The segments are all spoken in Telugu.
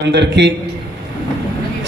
అందరికీ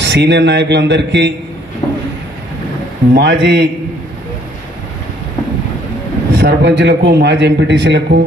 సీనియర్ నాయకులందరికీ మాజీ సర్పంచులకు మాజీ ఎంపీటీసీలకు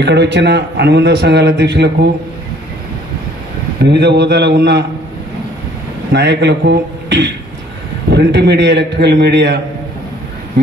ఇక్కడ వచ్చిన అనుబంధ సంఘాల అధ్యక్షులకు వివిధ హోదాలో ఉన్న నాయకులకు ప్రింట్ మీడియా ఎలక్ట్రికల్ మీడియా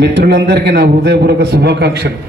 మిత్రులందరికీ నా హృదయపూర్వక శుభాకాంక్షలు.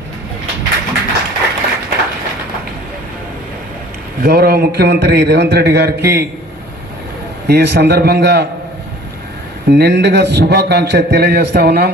గౌరవ ముఖ్యమంత్రి రేవంత్ రెడ్డి గారికి ఈ సందర్భంగా నిండుగా శుభాకాంక్ష తెలియజేస్తా ఉన్నాం.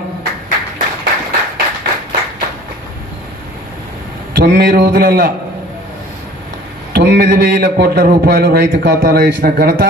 9 రోజులలో 9,000 కోట్ల రూపాయలు రైతు ఖాతాలో వేసిన ఘనత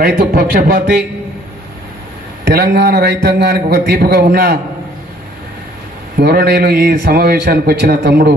రైతు పక్షపాతి తెలంగాణ రైతాంగానికి ఒక తీపుగా ఉన్న గౌరవనీయులు ఈ సమావేశానికి వచ్చిన తమ్ముడు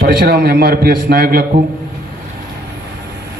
పరశురాం ఎంఆర్పిఎస్ నాయకులకు,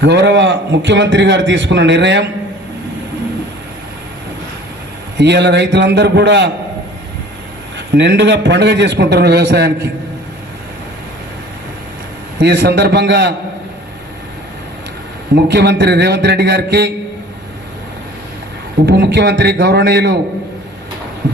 గౌరవ ముఖ్యమంత్రి గారు తీసుకున్న నిర్ణయం ఇవాళ రైతులందరూ కూడా నిండుగా పండుగ చేసుకుంటున్నారు వ్యవసాయానికి. ఈ సందర్భంగా ముఖ్యమంత్రి రేవంత్ రెడ్డి గారికి, ఉప ముఖ్యమంత్రి గౌరవనీయులు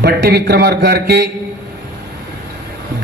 బట్టి విక్రమార్క గారికి,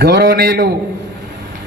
గౌరవనీయులు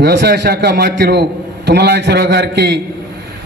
వ్యవసాయ శాఖ మంత్రులు తుమ్మలాంశ్వరరావు గారికి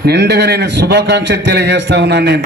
నిండుగా నేను శుభాకాంక్షలు తెలియజేస్తా ఉన్నాను. నేను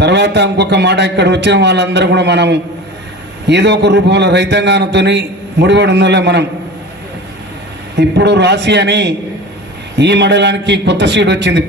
తర్వాత ఇంకొక మాట, ఇక్కడ వచ్చిన వాళ్ళందరూ కూడా మనం ఏదో ఒక రూపంలో రైతాంగంతో ముడిపడి ఉన్నోళ్ళే. మనం ఇప్పుడు రాసి అని ఈ మండలానికి కొత్త సీడ్ వచ్చింది,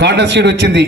కాటన్ సీడ్ వచ్చింది.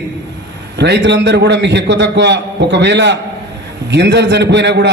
రైతులందరూ కూడా మీకు ఎక్కువ తక్కువ ఒకవేళ గింజలు చనిపోయినా కూడా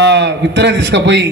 ఆ విత్తనం తీసుకుపోయి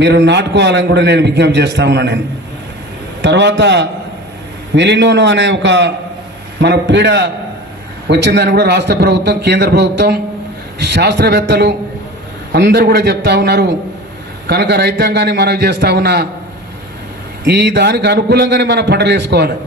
మీరు నాటుకోవాలని కూడా నేను విజ్ఞప్తి చేస్తా ఉన్నాను. నేను తర్వాత వెలినోను అనే ఒక మన పీడ వచ్చిందని కూడా రాష్ట్ర ప్రభుత్వం, కేంద్ర ప్రభుత్వం, శాస్త్రవేత్తలు అందరూ కూడా చెప్తా ఉన్నారు. కనుక రైతాంగాన్ని మనం చేస్తా ఉన్నా ఈ దానికి అనుకూలంగానే మనం పంటలు వేసుకోవాలి.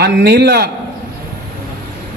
ఆ నీళ్ళ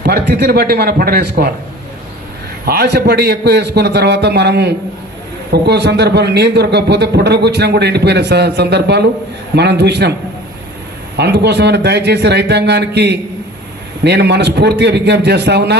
పరిస్థితిని బట్టి మనం పంటలు వేసుకోవాలి. ఆశపడి ఎక్కువ వేసుకున్న తర్వాత మనము ఒక్కో సందర్భాలు నీళ్ళు దొరకకపోతే పుట్టలకు వచ్చినా కూడా ఎండిపోయిన సందర్భాలు మనం చూసినాం. అందుకోసమని దయచేసి రైతాంగానికి నేను మనస్ఫూర్తిగా విజ్ఞప్తి చేస్తా ఉన్నా.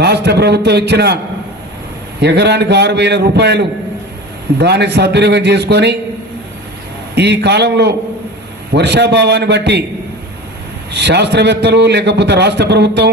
రాష్ట్ర ప్రభుత్వం ఇచ్చిన ఎకరానికి 6,000 రూపాయలు దాన్ని సద్వినియోగం చేసుకొని ఈ కాలంలో వర్షాభావాన్ని బట్టి శాస్త్రవేత్తలు లేకపోతే రాష్ట్ర ప్రభుత్వం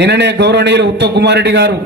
నిన్ననే గౌరవనీయులు ఉత్తమ్ కుమార్ రెడ్డి గారు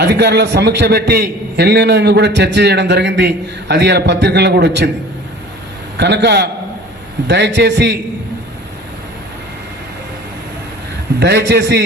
అధికారుల సమీక్ష పెట్టి ఎల్నినో కూడా చర్చ చేయడం జరిగింది. అది ఇలా పత్రికల్లో కూడా వచ్చింది. కనుక దయచేసి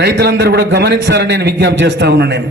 రైతులందరూ కూడా గమనించాలని నేను విజ్ఞప్తి చేస్తా ఉన్నాను. నేను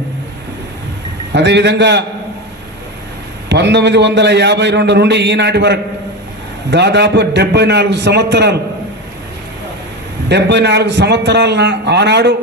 అదేవిధంగా 1952 నుండి ఈనాటి వరకు దాదాపు 74 సంవత్సరాల ఆనాడు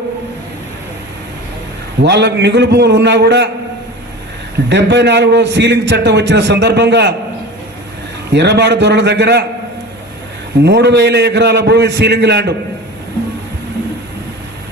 వాళ్ళకు మిగులు భూములు ఉన్నా కూడా 74లో సీలింగ్ చట్టం వచ్చిన సందర్భంగా ఎర్రబాడు దొరల దగ్గర 3,000 ఎకరాల భూమి సీలింగ్ ల్యాండ్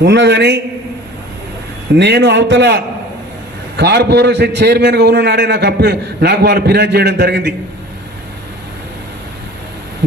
ఉన్నదని నేను అవతల కార్పొరేషన్ చైర్మన్గా ఉన్ననాడే నాకు వాళ్ళు ఫిర్యాదు చేయడం జరిగింది.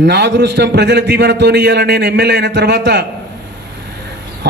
నా అదృష్టం ప్రజల దీవెనతో ఇవాళ నేను ఎమ్మెల్యే అయిన తర్వాత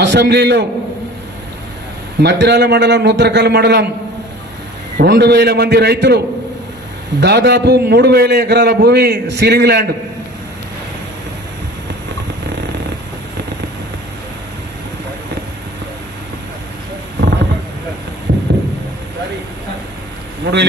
అసెంబ్లీలో మద్దిరాల మండలం, నూతరకల్ మండలం 2,000 మంది రైతులు దాదాపు 3,000 ఎకరాల భూమి సీలింగ్ ల్యాండ్.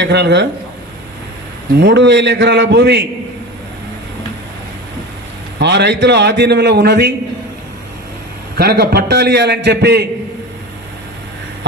ఎకరాలుగా 3,000 ఎకరాల భూమి ఆ రైతుల ఆధీనంలో ఉన్నది. కనుక పట్టాలు ఇవ్వాలని చెప్పి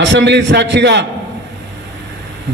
అసెంబ్లీ సాక్షిగా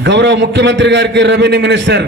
గౌరవ ముఖ్యమంత్రి గారికి, రెవెన్యూ మినిస్టర్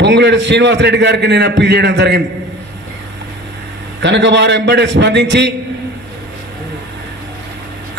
పొంగులేటి శ్రీనివాసరెడ్డి గారికి నేను అప్పీల్ చేయడం జరిగింది. కనుక వారు వెంబడే స్పందించి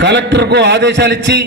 కలెక్టర్కు ఆదేశాలు ఇచ్చి,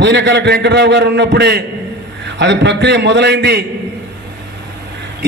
పోయిన కలెక్టర్ వెంకటరావు గారు ఉన్నప్పుడే అది ప్రక్రియ మొదలైంది.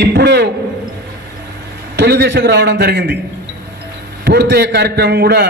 ఇప్పుడు తొలి దశకు రావడం జరిగింది. పూర్తయ్యే కార్యక్రమం కూడా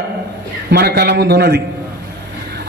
మన కళ్ళ ముందు ఉన్నది.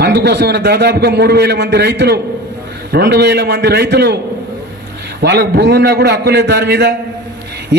అందుకోసమైన దాదాపుగా 3,000 మంది రైతులు 2,000 మంది రైతులు వాళ్ళకు భూమి ఉన్నా కూడా హక్కు లేదు దాని మీద,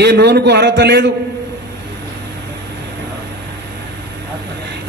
ఏ లోనుకు అర్హత లేదు,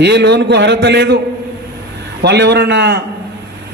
ఏ లోనుకు అర్హత లేదు. వాళ్ళు ఎవరన్నా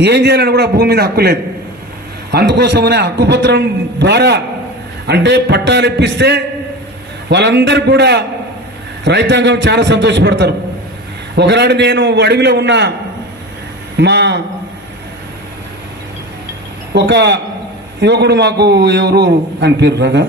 ఏం చేయాలని కూడా భూమి మీద హక్కు లేదు. అందుకోసమనే హక్కుపత్రం ద్వారా అంటే పట్టాలు ఇప్పిస్తే వాళ్ళందరూ కూడా రైతాంగం చాలా సంతోషపడతారు. ఒకనాడు నేను అడవిలో ఉన్న మా ఒక యువకుడు, మాకు ఎవరు అని పేరు రాగా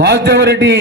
వాసుదేవరెడ్డి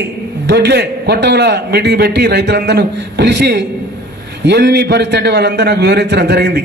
దొడ్లే కొట్టంల మీటింగ్ పెట్టి రైతులందరూ పిలిచి ఏంది మీ పరిస్థితి అంటే వాళ్ళందరూ నాకు వివరించడం జరిగింది.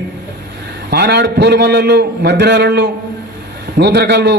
ఆనాడు పూలమల్లలు, మధ్యరాళ్ళు, నూతనకాళ్ళు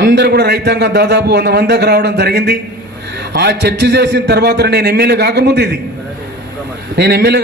అందరూ కూడా రైతాంగం దాదాపు 100 మందికి రావడం జరిగింది. ఆ చర్చ చేసిన తర్వాత నేను ఎమ్మెల్యే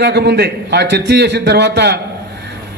కాకముందే ఆ చర్చ చేసిన తర్వాత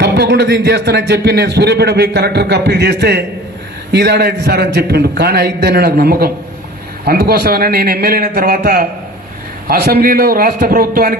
తప్పకుండా దీన్ని చేస్తానని చెప్పి నేను సూర్యాపేట పోయి కలెక్టర్కి అప్పీల్ చేస్తే ఈదాడ అయింది సార్ అని చెప్పిండు. కానీ అయిద్దని నాకు నమ్మకం. అందుకోసమనే నేను ఎమ్మెల్యే అయిన తర్వాత అసెంబ్లీలో రాష్ట్ర ప్రభుత్వానికి